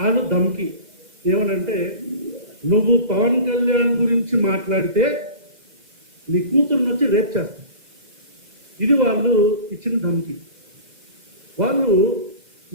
వాళ్ళు ధమ్కి ఏమనంటే, నువ్వు పవన్ కళ్యాణ్ గురించి మాట్లాడితే నీ కూతురుని వచ్చి రేప్ చేస్తారు. ఇది వాళ్ళు ఇచ్చిన ధమ్కి. వాళ్ళు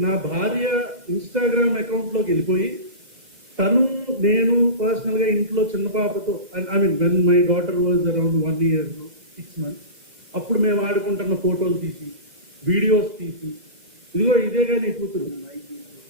నా భార్య ఇన్స్టాగ్రామ్ అకౌంట్లోకి వెళ్ళిపోయి, తను నేను పర్సనల్గా ఇంట్లో చిన్న పాపతో, I mean when my daughter was around 1 year 6 months, అప్పుడు మేము ఆడుకుంటున్న ఫోటోలు తీసి, వీడియోస్ తీసి, ఇదిగో ఇదేగా నీ కూతురు,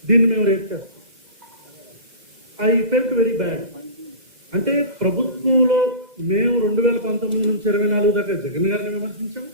దీన్ని మేము రేప్ చేస్తాం. I felt very bad. అంటే ప్రభుత్వంలో మేము 2019 నుంచి 24 దాకా జగన్ గారిని విమర్శించాం.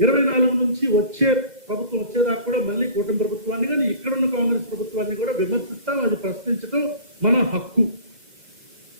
24 నుంచి వచ్చే ప్రభుత్వం వచ్చేదాకా కూడా మళ్ళీ కూటమి ప్రభుత్వాన్ని కానీ ఇక్కడున్న కాంగ్రెస్ ప్రభుత్వాన్ని కూడా విమర్శిస్తాం. అది ప్రశ్నించడం మన హక్కు.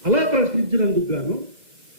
అలా ప్రశ్నించినందుకు గాను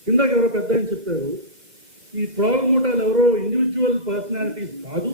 ఇందాక ఎవరో పెద్ద అని చెప్పారు, ఈ ట్రోల్ మూటాలు ఎవరో ఇండివిజువల్ పర్సనాలిటీస్ కాదు,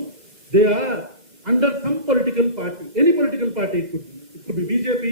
they are under some political party, any political party. ఇప్పుడు బీజేపీ,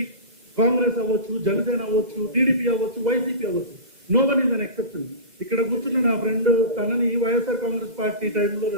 కాంగ్రెస్ అవ్వచ్చు, జనసేన అవ్వచ్చు, టీడీపీ అవ్వచ్చు, వైసీపీ అవ్వచ్చు, no one is an exception. ఇక్కడ కూర్చున్న నా ఫ్రెండ్ తనని వైఎస్ఆర్ కాంగ్రెస్ పార్టీ టైంలో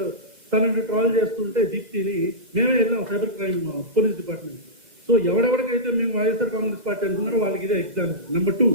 తనని ట్రాల్ చేస్తుంటే దీప్తిని మేమే వెళ్ళాం cyber crime police department. So ఎవరెవరికైతే మేము వైఎస్ఆర్ కాంగ్రెస్ పార్టీ అంటున్నారో వాళ్ళకి ఇదే ఎగ్జాంపుల్. నెంబర్ 2,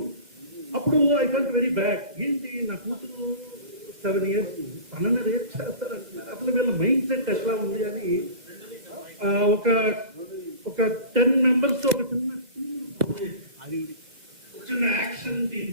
అప్పుడు ఐ ఫెల్ట్ వెరీ బ్యాడ్. ఏంటి నా కూతురు 7 years తనని రేప్ చేస్తారంటున్నారు, అసలు వీళ్ళ మైండ్ సెట్ ఎట్లా ఉంది అని ఒక 10 members ఒక చిన్న యాక్షన్ టీమ్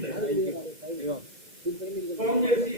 ఫామ్ చేసి,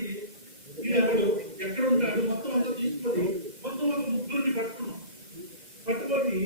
ఎక్కడ ఉంటాడు మొత్తం అంతా తీసుకొని మొత్తం ఒక 3 పట్టుకొని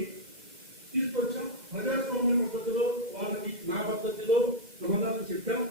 తీసుకొచ్చాం. ప్రజాస్వామ్య పద్ధతిలో వాళ్ళకి నా పద్ధతిలో సమాధానం చెప్పాం.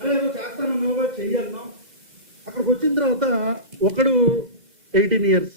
అదే చేస్తానో చెయ్యన్నాం. అక్కడికి వచ్చిన తర్వాత ఒకడు 18 years,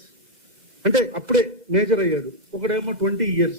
అంటే అప్పుడే మేజర్ అయ్యాడు, ఒకడేమో 20 years,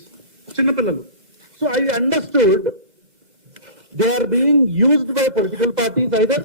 చిన్నపిల్లలు. So I understood they are being used by political parties either,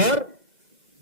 or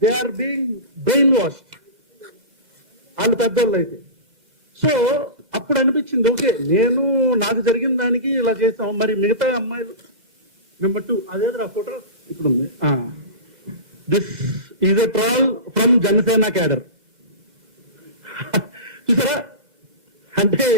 they are being brainwashed. వాళ్ళు పెద్దోళ్ళు అయితే. సో అప్పుడు అనిపించింది, ఓకే నేను నాకు జరిగిన దానికి ఇలా చేసాం, మరి మిగతా అమ్మాయిలు. నెంబర్ 2 అదేదో ఫోటో ఇప్పుడు ఉంది. This is a troll from Janasena cadre. చూసారా? అంటే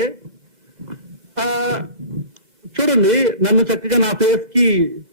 చూడండి, నన్ను చక్కగా నా ఫేస్ కి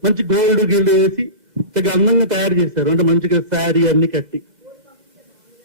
మంచి గోల్డ్ గిల్డ్ వేసి చక్కగా అందంగా తయారు చేశారు, అంటే మంచిగా శారీ అన్ని కట్టి.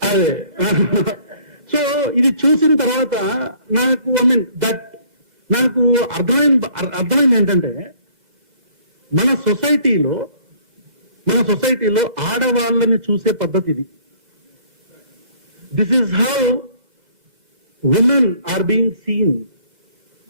అదే సో ఇది చూసిన తర్వాత నాకు నాకు అర్థమైంది ఏంటంటే, మన సొసైటీలో ఆడవాళ్ళని చూసే పద్ధతి ఇది. This is how women are being seen.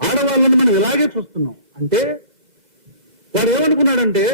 ఆడవాళ్ళని మనం ఇలాగే చూస్తున్నాం. అంటే వాడు ఏమనుకున్నాడంటే,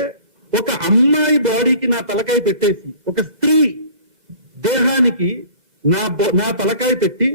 ఒక అమ్మాయి బాడీకి నా తలకాయ పెట్టేసి, ఒక స్త్రీ దేహానికి నా తలకాయ పెట్టి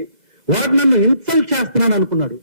వాడు నన్ను ఇన్సల్ట్ చేస్తున్నాను అనుకున్నాడు.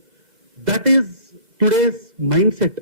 That is today's mind set.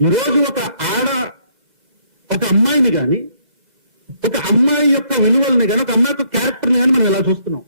ఈరోజు ఒక అమ్మాయిని కానీ, ఒక అమ్మాయి యొక్క విలువల్ని కానీ, ఒక అమ్మాయి యొక్క క్యారెక్టర్ని కానీ మనం ఎలా చూస్తున్నాం.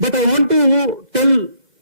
But I want to tell,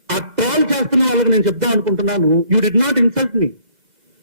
ఆ ట్రాల్ చేస్తున్న వాళ్ళకి నేను చెప్దాం అనుకుంటున్నాను, you did not insult me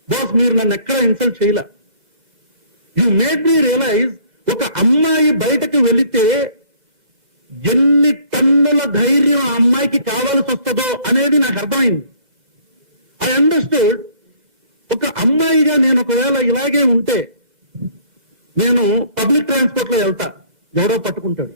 boss. మీరు నన్ను ఎక్కడ ఇన్సల్ట్ చేయలే. యూ మేడ్ మీ రియలైజ్, ఒక అమ్మాయి బయటకు వెళితే ఎన్ని టన్నుల ధైర్యం ఆ అమ్మాయికి కావాల్సి వస్తుందో అనేది నాకు అర్థమైంది. I understood. ఒక అమ్మాయిగా నేను ఒకవేళ ఇలాగే ఉంటే, నేను పబ్లిక్ ట్రాన్స్పోర్ట్ లో వెళ్తా, ఎవరో పట్టుకుంటాడు.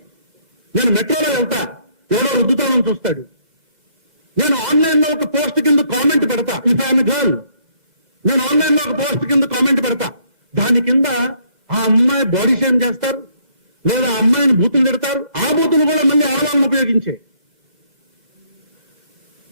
నేను మెట్రోలో వెళ్తా, ఎవరో రుద్దుతామని చూస్తాడు. నేను ఆన్లైన్ లో ఒక పోస్ట్ కింద కామెంట్ పెడతా, ఇఫ్ ఐఎమ్ గర్ల్, నేను ఆన్లైన్ లో ఒక పోస్ట్ కింద కామెంట్ పెడతా, దాని కింద ఆ అమ్మాయి బాడీ షేమ్ చేస్తారు, లేదా ఆ అమ్మాయిని బూతులు పెడతారు. ఆ బూతులు కూడా మళ్ళీ ఆడవాళ్ళని ఉపయోగించే.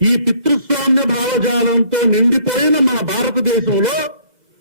ఈ పితృస్వామ్య భావజాలంతో నిండిపోయిన మన భారతదేశంలో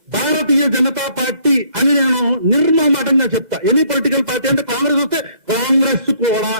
భారతీయ జనతా పార్టీ అని నేను నిర్మమాటంగా చెప్తా. ఎనీ పొలిటికల్ పార్టీ అంటే, కాంగ్రెస్ వస్తే కాంగ్రెస్ కూడా,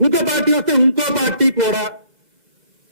ఇంకో పార్టీ వస్తే ఇంకో పార్టీ కూడా,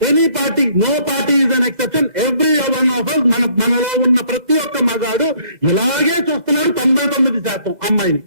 any party, no party is an exception. Every one of us, మనలో ఉన్న ప్రతి ఒక్క మగాడు ఇలాగే చూస్తున్నాడు. 99% అమ్మాయిని,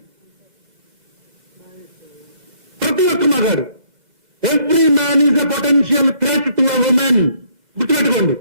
ప్రతి ఒక్క మగాడు. Every man is a potential threat to a women. గుర్తుపెట్టుకోండి.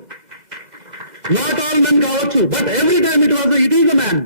నాట్ ఆల్ మెన్ కావచ్చు, but every time it is a man.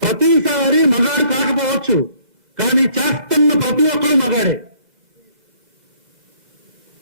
ప్రతిసారి మగాడు కాకపోవచ్చు, కానీ చేస్తున్న ప్రతి ఒక్కరు మగాడే.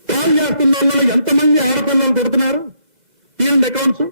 ట్రాల్ చేస్తున్న వాళ్ళు ఎంతమంది ఆడపిల్లలు పెడుతున్నారు తీయండి అకౌంట్స్.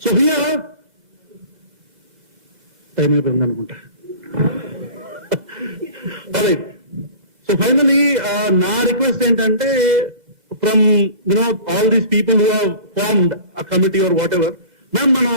సో హియర్ టైం అయిపోయింది అనుకుంటా. సో ఫైనలీ నా రిక్వెస్ట్ ఏంటంటే from all these people who have formed a committee or whatever, ma'am మనం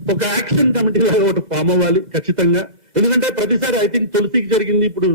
ఒక యాక్షన్ కమిటీ లాగా ఒకటి ఫామ్ అవ్వాలి ఖచ్చితంగా. ఎందుకంటే ప్రతిసారి ఐ థింక్ తులసికి జరిగింది, ఇప్పుడు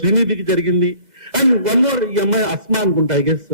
శ్రీనిధికి జరిగింది, అండ్ వన్ మోర్ ఈ అమ్మాయి అస్మా అనుకుంటా ఐ గెస్.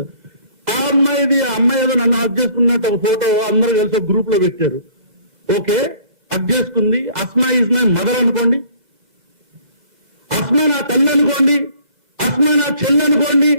ఆ అమ్మాయి ఏదో నన్ను హక్ చేసుకున్నట్టు ఒక ఫోటో అందరూ కలిసి ఒక గ్రూప్ లో పెట్టారు. ఓకే, హక్ చేసుకుంది. అస్మా ఇస్ మై మదర్ అనుకోండి, అస్మా నా తల్లి అనుకోండి, అస్మా నా చెల్లి అనుకోండి.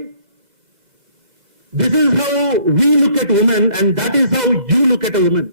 This is how we look at women and that is how you look at women.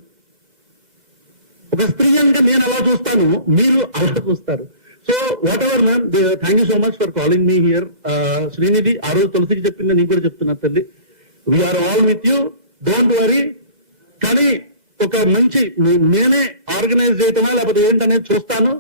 ఒక స్త్రీ అంటే నేను అలా చూస్తాను, మీరు అలా చూస్తారు. So whatever ma'am, thank you so much for calling me here. Srinidhi ఆ రోజు తులసికి చెప్పింది, నీకు కూడా చెప్తున్నా తల్లి, we are all with you, don't worry. కానీ ఒక మంచి నేనే ఆర్గనైజ్ చేయటమా లేకపోతే ఏంటనేది చూస్తాను.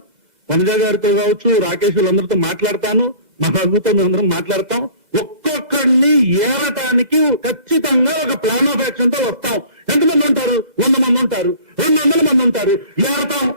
వనజ గారితో కావచ్చు, రాకేష్ వాళ్ళందరితో మాట్లాడతాను, మా రఘుతో అందరం మాట్లాడతాం. ఒక్కొక్కడిని ఏరటానికి ఖచ్చితంగా ఒక ప్లాన్ ఆఫ్ యాక్షన్ తో వస్తాం. ఎంతమంది ఉంటారు? 100 మంది ఉంటారు, 200 మంది ఉంటారు. ఏరతాం,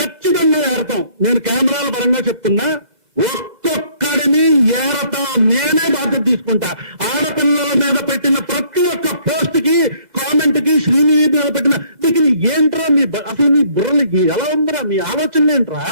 ఖచ్చితంగా ఏరతాం. నేను కెమెరాల పరంగా చెప్తున్నా, ఒక్కొక్కడిని ఏరతాం. నేనే బాధ్యత తీసుకుంటా. ఆడపిల్లల మీద పెట్టిన ప్రతి ఒక్క పోస్ట్ కి, కామెంట్ కి, శ్రీనిధి మీద పెట్టిన మీకు ఏంట్రా అసలు మీ బుర్రలకి ఎలా ఉందిరా, మీ ఆలోచనలు ఏంట్రా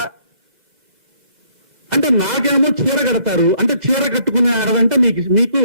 అంటే నాకేమో చీర కడతారు అంటే చీర కట్టుకునే ఆడదంటే మీకు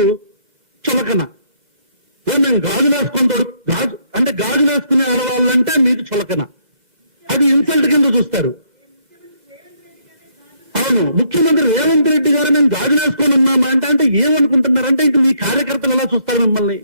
చులకన. మేము గాజులు వేసుకుంటాడు, గాజులు వేసుకునే ఆడవాళ్ళంటే మీకు చులకన. అది ఇన్సల్ట్ కింద చూస్తారు. అవును, ముఖ్యమంత్రి రేవంత్ రెడ్డి గారు మేము గాజులు వేసుకొని ఉన్నామా అంటే ఏమనుకుంటున్నారంటే ఇంక మీ కార్యకర్తలు ఎలా చూస్తారు మిమ్మల్ని?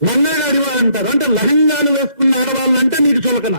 లంగాగాడివా అంటారు, అంటే లహంగాలు వేసుకున్న ఆడవాళ్ళంటే మీకు చులకన.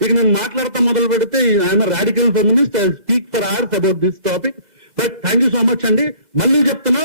ఇక నేను మాట్లాడతాం మొదలు పెడితే ఆయన radical feminist, I speak for hours about this topic. But thank you so much అండి. మళ్ళీ చెప్తున్నా,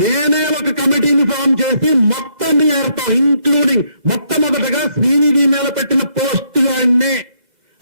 నేనే ఒక కమిటీని ఫామ్ చేసి మొత్తాన్ని ఏర్పాం, ఇంక్లూడింగ్ మొట్టమొదటగా శ్రీనిధి మీద పెట్టిన పోస్ట్ గానే.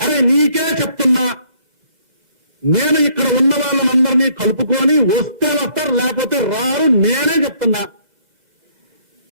అరే నీకే చెప్తున్నా, నేను ఇక్కడ ఉన్న వాళ్ళందరినీ కలుపుకొని వస్తే వస్తారు, లేకపోతే రారు. నేనే చెప్తున్నా.